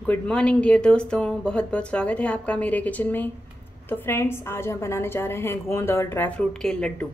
Good morning dear दोस्तों, बहुत बहुत स्वागत है आपका मेरे किचन में। तो फ्रेंड्स, आज हम बनाने जा रहे हैं गोंद और ड्राई फ्रूट के लड्डू।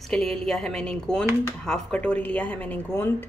इसके लिए लिया है मैंने गोंद, हाफ कटोरी लिया है मैंने गोंद,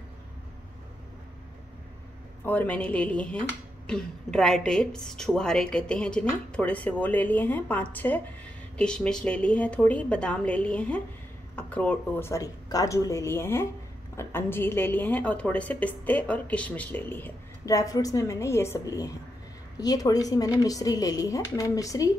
और मैंने ले लिए हैं ड्राई डेट्स, छुहारे कहते हैं जिन्हें, थोड़े से वो ले लिए हैं 5-6। किशमिश ले ली है, थोड़ी बादाम ले लिए हैं, काजू ले लिए हैं, और अंजीर ले लिए हैं, और थोड़े से पिस्ते और किशमिश ले ली है। ड्राई फ्रूट्स में मैंने ये सब लिए हैं। ये थोड़ी सी मैंने मिश्री ले ली है, मैं मिश्री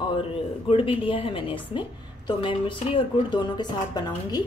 और गुड़ भी लिया है मैंने इसमें। तो मैं मिश्री और गुड़ दोनों के साथ बनाऊंगी,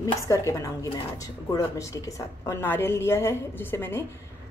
मिक्स करके बनाऊंगी मैं आज गुड़ और मिश्री के साथ। और नारियल लिया है जिसे मैंने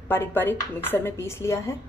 बारीक बारीक मिक्सर में पीस लिया है।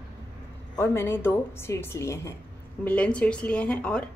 और मैंने 2 सीड्स लिए हैं, मिलेन सीड्स लिए हैं, और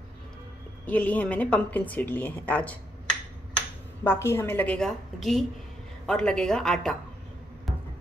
ये लिए हैं मैंने पम्पकिन सीड लिए हैं आज। बाकी हमें लगेगा घी और लगेगा आटा।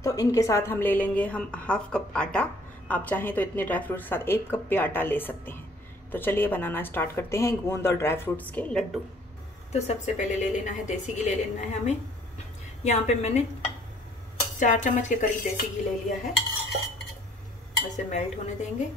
तो इनके साथ हम ले लेंगे हाफ कप आटा। आप चाहें तो इतने ड्राई फ्रूट्स के साथ 1 कप भी आटा ले सकते हैं। तो चलिए बनाना स्टार्ट करते हैं गोंद और ड्राई फ्रूट्स के लड्डू। तो सबसे पहले ले लेना है देसी घी, ले लेना है हमें। यहाँ पे मैंने 4 चम्मच के करीब देसी घी ले लिया है। इसे मेल्ट होने देंगे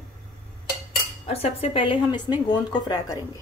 और सबसे पहले हम इसमें गोंद को फ्राई करेंगे।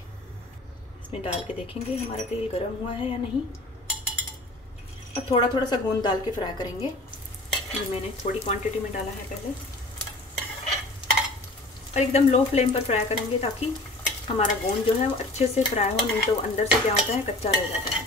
इसमें डाल के देखेंगे हमारा तेल गर्म हुआ है या नहीं, और थोड़ा थोड़ा सा गोंद डाल के फ्राई करेंगे। ये मैंने थोड़ी क्वांटिटी में डाला है पहले, और एकदम लो फ्लेम पर फ्राई करेंगे ताकि हमारा गोंद जो है वो अच्छे से फ्राई हो, नहीं तो अंदर से क्या होता है, कच्चा रह जाता है।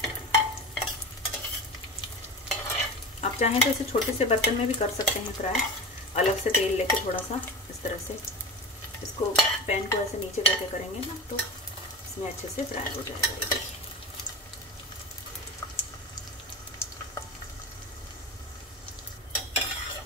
आप चाहें तो इसे छोटे से बर्तन में भी कर सकते हैं फ्राई, अलग से तेल लेके थोड़ा सा इस तरह से इसको पैन को ऐसे नीचे करके करेंगे ना, तो इसमें अच्छे से फ्राई हो जाएगा।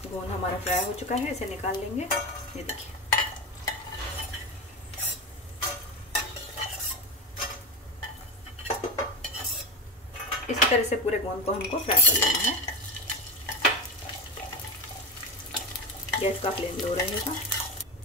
गोंद हमारा फ्राई हो चुका है, इसे निकाल लेंगे। ये देखिए, इस तरह से पूरे गोंद को हमको फ्राई कर लेना है। गैस का फ्लेम लो रहेगा।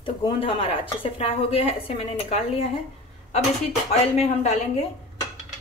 तो गोंद हमारा अच्छे से फ्राई हो गया है, इसे मैंने निकाल लिया है। अब इसी ऑयल में हम डालेंगे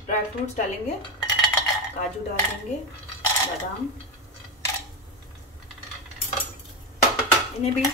ड्राई फ्रूट्स, डालेंगे काजू, डाल देंगे बादाम। इन्हें भी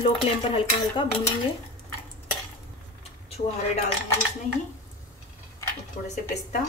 लो फ्लेम पर हल्का हल्का भूनेंगे। छुहारे डाल देंगे इसमें ही, थोड़े से पिस्ता।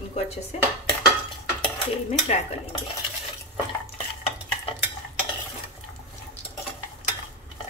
इनको अच्छे से तेल में फ्राई कर लेंगे।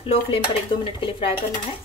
लो फ्लेम पर 1-2 मिनट के लिए फ्राई करना है।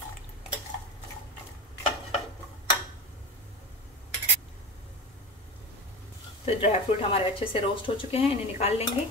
तो ड्राई फ्रूट हमारे अच्छे से रोस्ट हो चुके हैं, इन्हें निकाल लेंगे।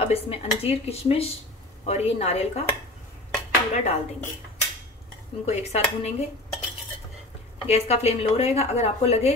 अब इसमें अंजीर, किशमिश और ये नारियल का पूरा डाल देंगे। इनको एक साथ भूनेंगे। गैस का फ्लेम लो रहेगा। अगर आपको लगे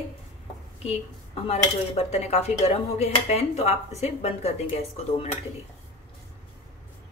कि हमारा जो ये बर्तन है काफी गर्म हो गया है पैन, तो आप इसे बंद कर देंगे गैस को 2 मिनट के लिए।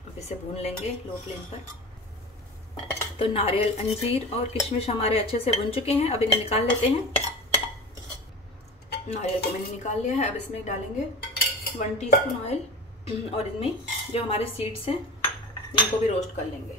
अब इसे भून लेंगे लो फ्लेम पर। तो नारियल, अंजीर और किशमिश हमारे अच्छे से भुन चुके हैं। अब इन्हें निकाल लेते हैं। नारियल को मैंने निकाल लिया है। अब इसमें डालेंगे 1 टीस्पून ऑयल, और इनमें जो हमारे सीड्स हैं इनको भी रोस्ट कर लेंगे।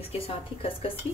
इसके साथ ही खसखस भी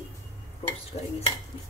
रोस्ट करेंगे साथ में।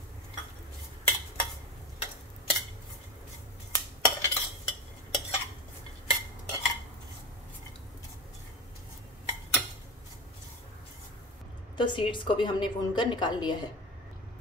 तो सीड्स को भी हमने भूनकर निकाल लिया है।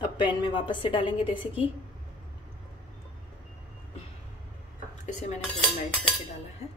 अब पैन में वापस से डालेंगे देसी घी। इसे मैंने थोड़ा मेल्ट करके डाला है।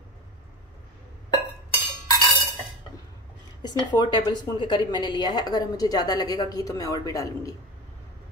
इसमें 4 टेबलस्पून के करीब मैंने लिया है। अगर मुझे ज़्यादा लगेगा घी तो मैं और भी डालूंगी।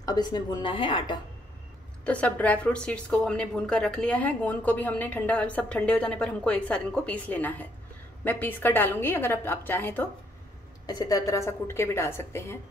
अब इसमें भूनना है आटा। तो सब ड्राई फ्रूट सीड्स को हमने भून कर रख लिया है। गोंद को भी हमने सब ठंडे हो जाने पर हमको एक साथ इनको पीस लेना है। मैं पीस कर डालूंगी। अगर आप चाहें तो ऐसे दरदरा सा कूट के भी डाल सकते हैं।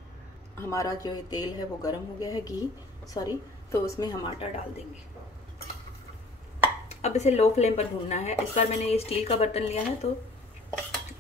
हमारा जो ये तेल है वो गर्म हो गया है, तो उसमें हम आटा डाल देंगे। अब इसे लो फ्लेम पर भूनना है। इस बार मैंने ये स्टील का बर्तन लिया है, तो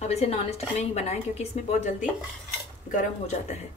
अब इसे नॉन स्टिक में ही बनाएं, क्योंकि इसमें बहुत जल्दी गर्म हो जाता है।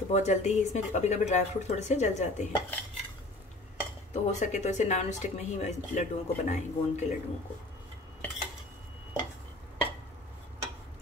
तो बहुत जल्दी ही इसमें कभी कभी ड्राई फ्रूट थोड़े से जल जाते हैं। तो हो सके तो इसे नॉन स्टिक में ही लड्डुओं को बनाएं, गोंद के लड्डुओं को।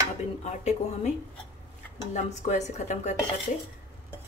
अब इन आटे को हमें लम्स को ऐसे ख़त्म करते करते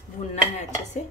भूनना है अच्छे से।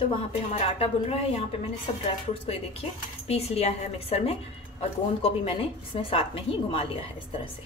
तो वहाँ पे हमारा आटा बुन रहा है। यहाँ पे मैंने सब ड्राई फ्रूट्स को ये देखिए पीस लिया है मिक्सर में, और गोंद को भी मैंने इसमें साथ में ही घुमा लिया है इस तरह से।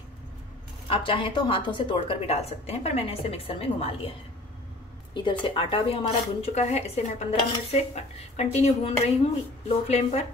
आप चाहें तो हाथों से तोड़कर भी डाल सकते हैं, पर मैंने इसे मिक्सर में घुमा लिया है। इधर से आटा भी हमारा भुन चुका है। इसे मैं 15 मिनट से कंटिन्यू भून रही हूँ लो फ्लेम पर।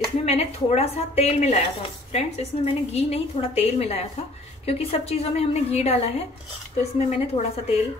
इसमें मैंने थोड़ा सा तेल मिलाया था फ्रेंड्स, इसमें मैंने घी नहीं थोड़ा तेल मिलाया था, क्योंकि सब चीज़ों में हमने घी डाला है, तो इसमें मैंने थोड़ा सा तेल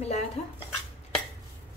मिलाया था।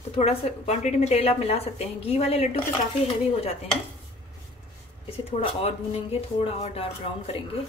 तो थोड़ा सा क्वांटिटी में तेल आप मिला सकते हैं। घी वाले लड्डू के काफ़ी हैवी हो जाते हैं। इसे थोड़ा और भूनेंगे, थोड़ा और डार्क ब्राउन करेंगे।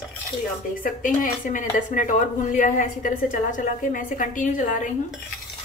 तो ये आप देख सकते हैं, ऐसे मैंने 10 मिनट और भून लिया है। इसी तरह से चला चला के मैं इसे कंटिन्यू चला रही हूँ।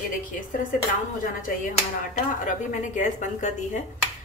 ये देखिए इस तरह से ब्राउन हो जाना चाहिए हमारा आटा। और अभी मैंने गैस बंद कर दी है,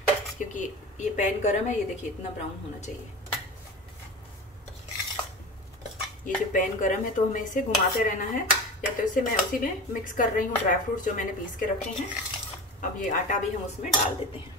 क्योंकि ये पैन गर्म है। ये देखिए इतना ब्राउन होना चाहिए। ये जो पैन गर्म है, तो हमें इसे घुमाते रहना है। या तो इसे मैं उसी में मिक्स कर रही हूँ ड्राई फ्रूट्स जो मैंने पीस के रखे हैं। अब ये आटा भी हम उसमें डाल देते हैं।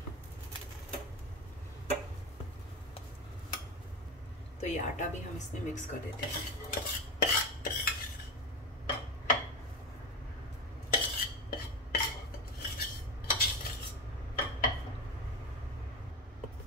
तो ये आटा भी हम इसमें मिक्स कर देते हैं।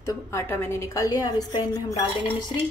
तो आटा मैंने निकाल लिया। अब इस पैन में हम डाल देंगे मिश्री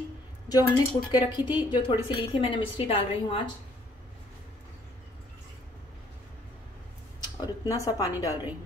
जो हमने कूट के रखी थी, जो थोड़ी सी ली थी मैंने मिश्री डाल रही हूँ आज। और उतना सा पानी डाल रही हूँ।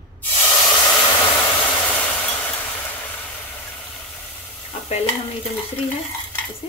अब पहले हम ये जो मिश्री है इसे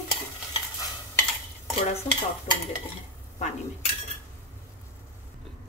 थोड़ा सा सॉफ्ट होने देते हैं पानी में।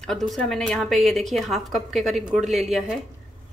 और दूसरा मैंने यहाँ पे ये देखिए हाफ कप के करीब गुड़ ले लिया है।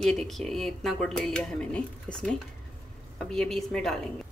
ये देखिए ये इतना गुड़ ले लिया है मैंने इसमें। अब ये भी इसमें डालेंगे।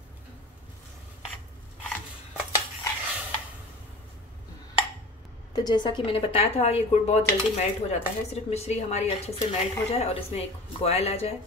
तो जैसा कि मैंने बताया था, ये गुड़ बहुत जल्दी मेल्ट हो जाता है। सिर्फ मिश्री हमारी अच्छे से मेल्ट हो जाए और इसमें एक बॉयल आ जाए।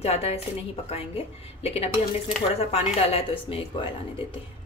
ज़्यादा ऐसे नहीं पकाएंगे, लेकिन अभी हमने इसमें थोड़ा सा पानी डाला है, तो इसमें एक बॉयल आने देते हैं।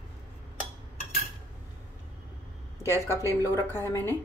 गैस का फ्लेम लो रखा है मैंने।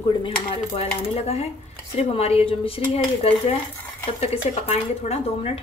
गुड़ में हमारे बॉयल आने लगा है। सिर्फ हमारी ये जो मिश्री है ये गल जाए, तब तक इसे पकाएंगे थोड़ा 2 मिनट।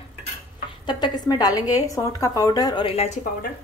तब तक इसमें डालेंगे सौंठ का पाउडर और इलायची पाउडर।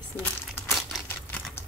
इसमें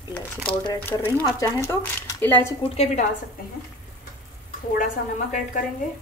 इलायची पाउडर ऐड कर रही हूँ। आप चाहें तो इलायची कूट के भी डाल सकते हैं। थोड़ा सा नमक ऐड करेंगे।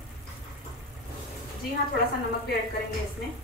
जी हाँ, थोड़ा सा नमक भी ऐड करेंगे इसमें।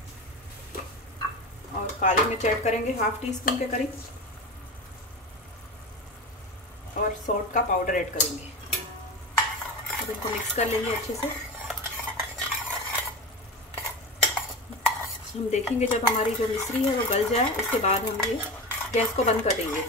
और काली मिर्च ऐड करेंगे ½ टीस्पून के करीब। और सौंठ का पाउडर ऐड करेंगे। अब इनको मिक्स कर लेंगे अच्छे से। हम देखेंगे जब हमारी जो मिश्री है वो गल जाए, उसके बाद हम ये गैस को बंद कर देंगे।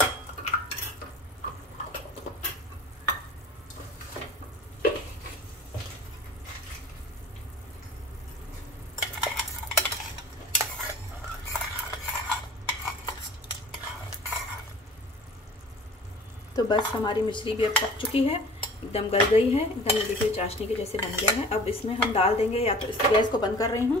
तो बस हमारी मिश्री भी अब पक चुकी है, एकदम गल गई है, एकदम देखिए चाशनी के जैसे बन गया है। अब इसमें हम डाल देंगे, या तो इस गैस को बंद कर रही हूँ।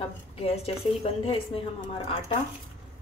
अब गैस जैसे ही बंद है, इसमें हम हमारा आटा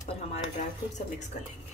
और हमारा ड्राई फ्रूट सब मिक्स कर लेंगे।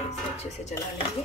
इसे अच्छे से चला लेंगे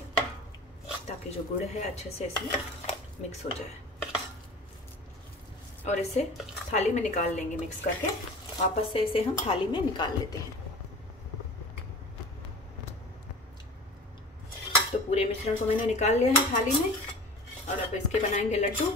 ताकि जो गुड़ है अच्छे से इसमें मिक्स हो जाए। और इसे थाली में निकाल लेंगे मिक्स करके। वापस से इसे हम थाली में निकाल लेते हैं। तो पूरे मिश्रण को मैंने निकाल लिया है थाली में। और अब इसके बनाएंगे लड्डू।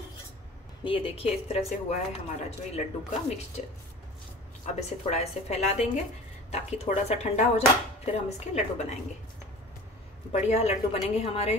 ये देखिए इस तरह से हुआ है हमारा जो ये लड्डू का मिक्सचर। अब इसे थोड़ा ऐसे फैला देंगे ताकि थोड़ा सा ठंडा हो जाए, फिर हम इसके लड्डू बनाएंगे। बढ़िया लड्डू बनेंगे हमारे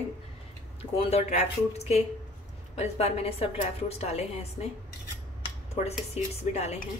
गोंद और ड्राई फ्रूट्स के। और इस बार मैंने सब ड्राई फ्रूट्स डाले हैं इसमें, थोड़े से सीड्स भी डाले हैं।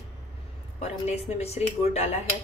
और हमने इसमें मिश्री गुड़ डाला है।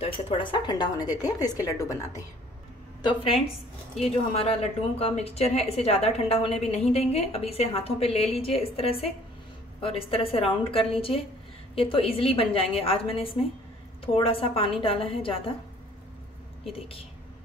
तो इसे थोड़ा सा ठंडा होने देते हैं, फिर इसके लड्डू बनाते हैं। तो फ्रेंड्स, ये जो हमारा लड्डुओं का मिक्सचर है, इसे ज़्यादा ठंडा होने भी नहीं देंगे। अभी इसे हाथों पे ले लीजिए इस तरह से, और इस तरह से राउंड कर लीजिए। ये तो इजीली बन जाएंगे। आज मैंने इसमें थोड़ा सा पानी डाला है, ज़्यादा। ये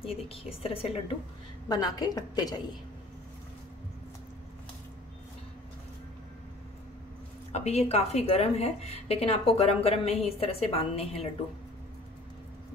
देखिए इस तरह से लड्डू बना के रखते जाइए। अभी ये काफ़ी गर्म है, लेकिन आपको गरम गरम में ही इस तरह से बांधने हैं लड्डू।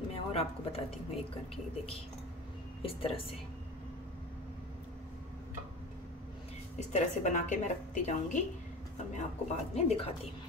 मैं और आपको बताती हूँ एक करके। देखिए इस तरह से बना के मैं रखती जाऊंगी और मैं आपको बाद में दिखाती हूँ।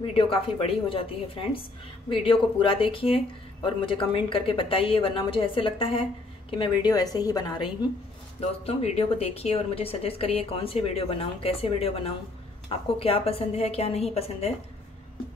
वीडियो काफ़ी बड़ी हो जाती है फ्रेंड्स, वीडियो को पूरा देखिए और मुझे कमेंट करके बताइए, वरना मुझे ऐसे लगता है कि मैं वीडियो ऐसे ही बना रही हूँ। दोस्तों वीडियो को देखिए और मुझे सजेस्ट करिए कौन सी वीडियो बनाऊँ, कैसे वीडियो बनाऊँ, आपको क्या पसंद है क्या नहीं पसंद है,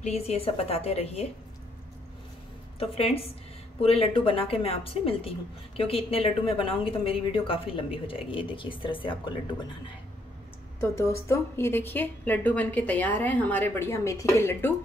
प्लीज़ ये सब बताते रहिए। तो फ्रेंड्स पूरे लड्डू बना के मैं आपसे मिलती हूँ, क्योंकि इतने लड्डू मैं बनाऊंगी तो मेरी वीडियो काफ़ी लंबी हो जाएगी। ये देखिए इस तरह से आपको लड्डू बनाना है। तो दोस्तों ये देखिए लड्डू बन के तैयार हैं हमारे बढ़िया मेथी के लड्डू।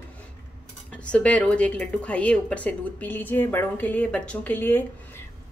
सुबह रोज एक लड्डू खाइए, ऊपर से दूध पी लीजिए। बड़ों के लिए, बच्चों के लिए,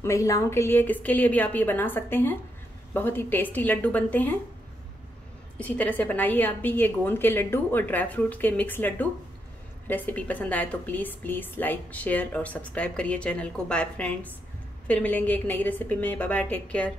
महिलाओं के लिए, किसके लिए भी आप ये बना सकते हैं। बहुत ही टेस्टी लड्डू बनते हैं। इसी तरह से बनाइए आप भी ये गोंद के लड्डू और ड्राई फ्रूट्स के मिक्स लड्डू। रेसिपी पसंद आए तो प्लीज़ लाइक, शेयर और सब्सक्राइब करिए चैनल को। बाय फ्रेंड्स, फिर मिलेंगे एक नई रेसिपी में। Bye bye, take care.